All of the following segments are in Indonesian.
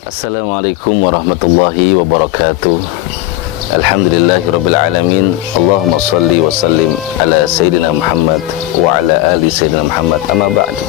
Assalamualaikum warahmatullahi wabarakatuh. Alhamdulillahirabbil alamin. Allahumma shalli wa sallim ala sayyidina Muhammad wa ala ali sayyidina Muhammad. Amma ba'du.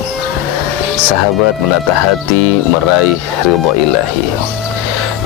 Sahabat menata hati meraih ridha ilahi.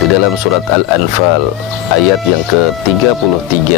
Di dalam surat Al-Anfal ayat yang ke-33,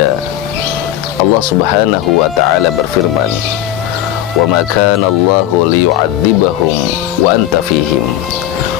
Allah Subhanahu wa taala berfirman, "Wa ma kana Allahu liyu'adzibahum wa anta fihim.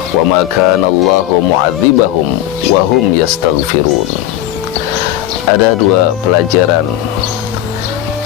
Wa ma kana Allahu mu'adzibahum wa hum yastaghfirun." Ada dua pelajaran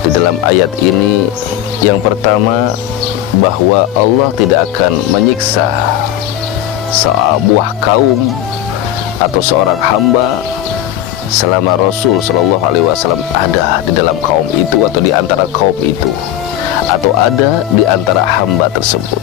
di dalam ayat ini. Yang pertama, bahwa Allah tidak akan menyiksa sebuah kaum atau seorang hamba selama Rasul Shallallahu Alaihi Wasallam ada di dalam kaum itu atau di antara kaum itu, atau ada di antara hamba tersebut.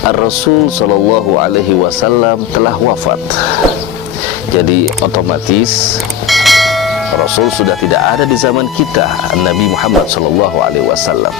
Rasul Shallallahu Alaihi Wasallam telah wafat, jadi otomatis Rasul sudah tidak ada di zaman kita, Nabi Muhammad Shallallahu Alaihi Wasallam.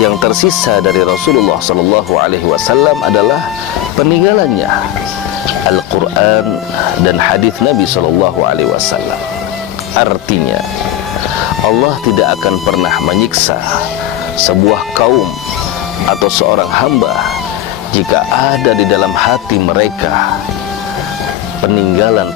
Yang tersisa dari Rasulullah Shallallahu Alaihi Wasallam adalah peninggalannya, Al-Quran dan hadis Nabi Shallallahu Alaihi Wasallam. Artinya, Allah tidak akan pernah menyiksa sebuah kaum atau seorang hamba jika ada di dalam hati mereka peninggalan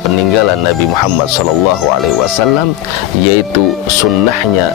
Nabi Muhammad Sallallahu Alaihi Wasallam, yaitu sunnahnya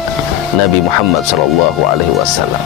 Nabi Muhammad Sallallahu Alaihi Wasallam.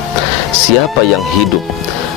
Siapa yang hidup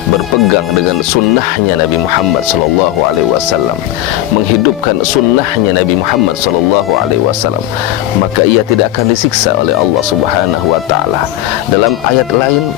berpegang dengan sunnahnya Nabi Muhammad Sallallahu Alaihi Wasallam, menghidupkan sunnahnya Nabi Muhammad Sallallahu Alaihi Wasallam, maka ia tidak akan disiksa oleh Allah Subhanahu Wa Taala. Dalam ayat lain,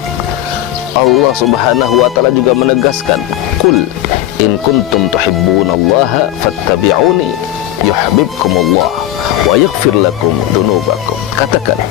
Allah Subhanahu wa taala juga menegaskan, "Qul in kuntum tuhibbunallaha fattabi'uni yuhibbukumullah wa yaghfir lakum dzunubakum." Katakan,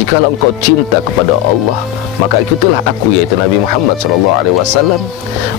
jikalau engkau cinta kepada Allah, maka ikutilah aku, yaitu Nabi Muhammad sallallahu alaihi wasallam,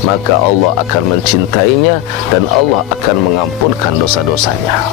maka Allah akan mencintainya dan Allah akan mengampunkan dosa-dosanya.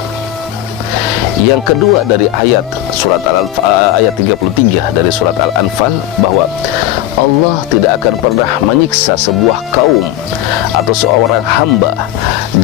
Yang kedua dari ayat surat ayat 33 dari surat Al-Anfal, bahwa Allah tidak akan pernah menyiksa sebuah kaum atau seorang hamba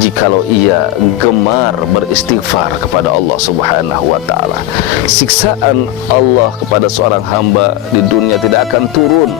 jikalau ia gemar beristighfar kepada Allah Subhanahu wa taala. Siksaan Allah kepada seorang hamba di dunia tidak akan turun,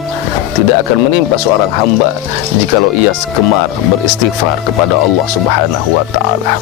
tidak akan menimpa seorang hamba jikalau ia gemar beristighfar kepada Allah Subhanahu wa taala.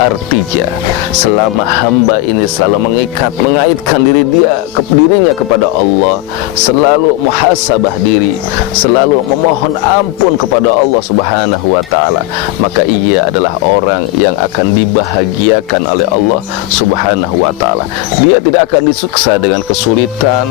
Artinya, selama hamba ini selalu mengaitkan dirinya kepada Allah, selalu muhasabah diri, selalu memohon ampun kepada Allah Subhanahu wa taala, maka ia adalah orang yang akan dibahagiakan oleh Allah Subhanahu wa taala. Dia tidak akan disiksa dengan kesulitan,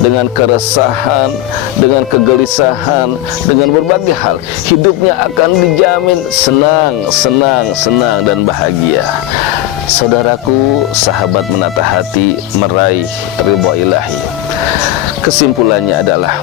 dengan keresahan, dengan kegelisahan, dengan berbagai hal. Hidupnya akan dijamin senang dan bahagia. Saudaraku, sahabat menata hati meraih ridha ilahi. Kesimpulannya adalah,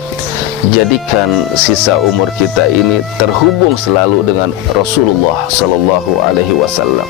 jadikan sisa umur kita ini terhubung selalu dengan Rasulullah Sallallahu Alaihi Wasallam.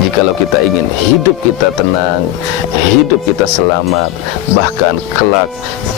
Jikalau kita ingin hidup kita tenang, hidup kita selamat, bahkan kelak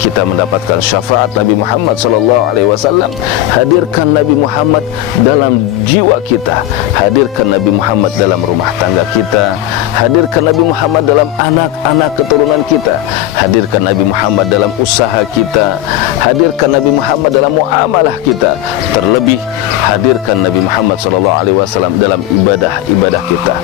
kita mendapatkan syafaat Nabi Muhammad Sallallahu Alaihi Wasallam, hadirkan Nabi Muhammad dalam jiwa kita, hadirkan Nabi Muhammad dalam rumah tangga kita, hadirkan Nabi Muhammad dalam anak-anak keturunan kita, hadirkan Nabi Muhammad dalam usaha kita, hadirkan Nabi Muhammad dalam muamalah kita, terlebih hadirkan Nabi Muhammad SAW dalam ibadah-ibadah kita.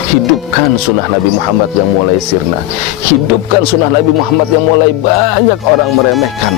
Hidupkan sunnah Nabi Muhammad yang mulai sirna, hidupkan sunnah Nabi Muhammad yang mulai banyak orang meremehkan.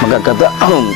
Maka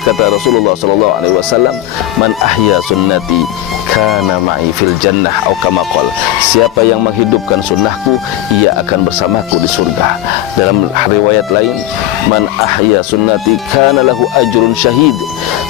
kata Rasulullah SAW, "Man ahya sunnati kana ma'i fil jannah," atau kama qala, siapa yang menghidupkan sunnahku, ia akan bersamaku di surga. Dalam riwayat lain, "Man ahya sunnati kana lahu ajrun syahid,"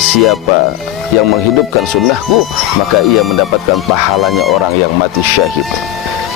siapa yang menghidupkan sunnahku, maka ia mendapatkan pahalanya orang yang mati syahid.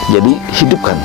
Jadi hidupkan,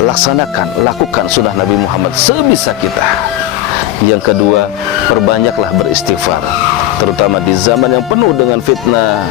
laksanakan, lakukan sunnah Nabi Muhammad sebisa kita. Yang kedua, perbanyaklah beristighfar, terutama di zaman yang penuh dengan fitnah,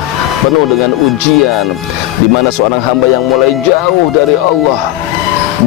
penuh dengan ujian, di mana seorang hamba yang mulai jauh dari Allah,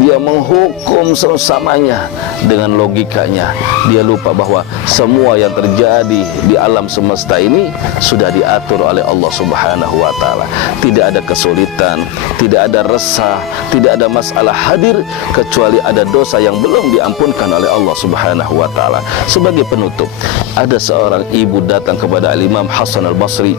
dia menghukum sesamanya dengan logikanya. Dia lupa bahwa semua yang terjadi di alam semesta ini sudah diatur oleh Allah Subhanahu wa taala. Tidak ada kesulitan, tidak ada resah, tidak ada masalah hadir kecuali ada dosa yang belum diampunkan oleh Allah Subhanahu wa taala. Sebagai penutup, ada seorang ibu datang kepada Imam Hasan Al-Basri.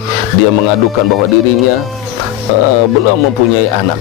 Dia mengadukan bahwa dirinya belum mempunyai anak.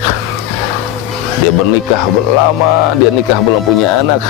Dia bernikah lama, dia nikah belum punya anak.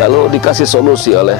Lalu dikasih solusi oleh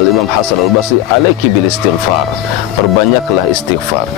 Imam Hasan Al-Basri, alaiki bil istighfar, perbanyaklah istighfar.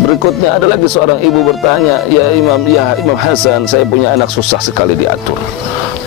Berikutnya ada lagi seorang ibu bertanya, ya Imam Hasan, saya punya anak susah sekali diatur.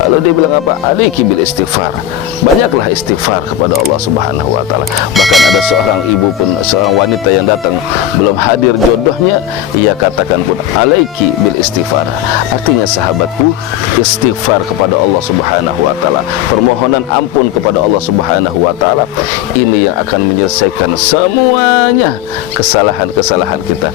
Lalu dia bilang apa? Alaiki bil istighfar, banyaklah istighfar kepada Allah Subhanahu wa taala. Bahkan ada seorang ibu pun, seorang wanita yang datang belum hadir jodohnya, ia katakan pun alaiki bil istighfar. Artinya sahabatku, istighfar kepada Allah Subhanahu wa taala, permohonan ampun kepada Allah Subhanahu wa taala, ini yang akan menyelesaikan semuanya kesalahan-kesalahan kita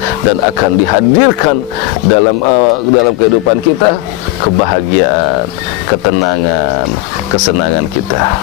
dan akan dihadirkan dalam kehidupan kita kebahagiaan, ketenangan, kesenangan kita.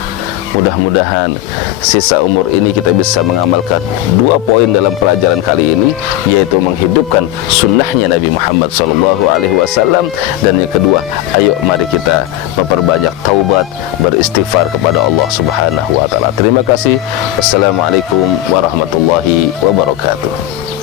Mudah-mudahan sisa umur ini kita bisa mengamalkan 2 poin dalam pelajaran kali ini, yaitu menghidupkan sunnahnya Nabi Muhammad SAW, dan yang kedua, ayo mari kita memperbanyak taubat, beristighfar kepada Allah Subhanahu wa taala. Terima kasih. Wassalamualaikum warahmatullahi wabarakatuh.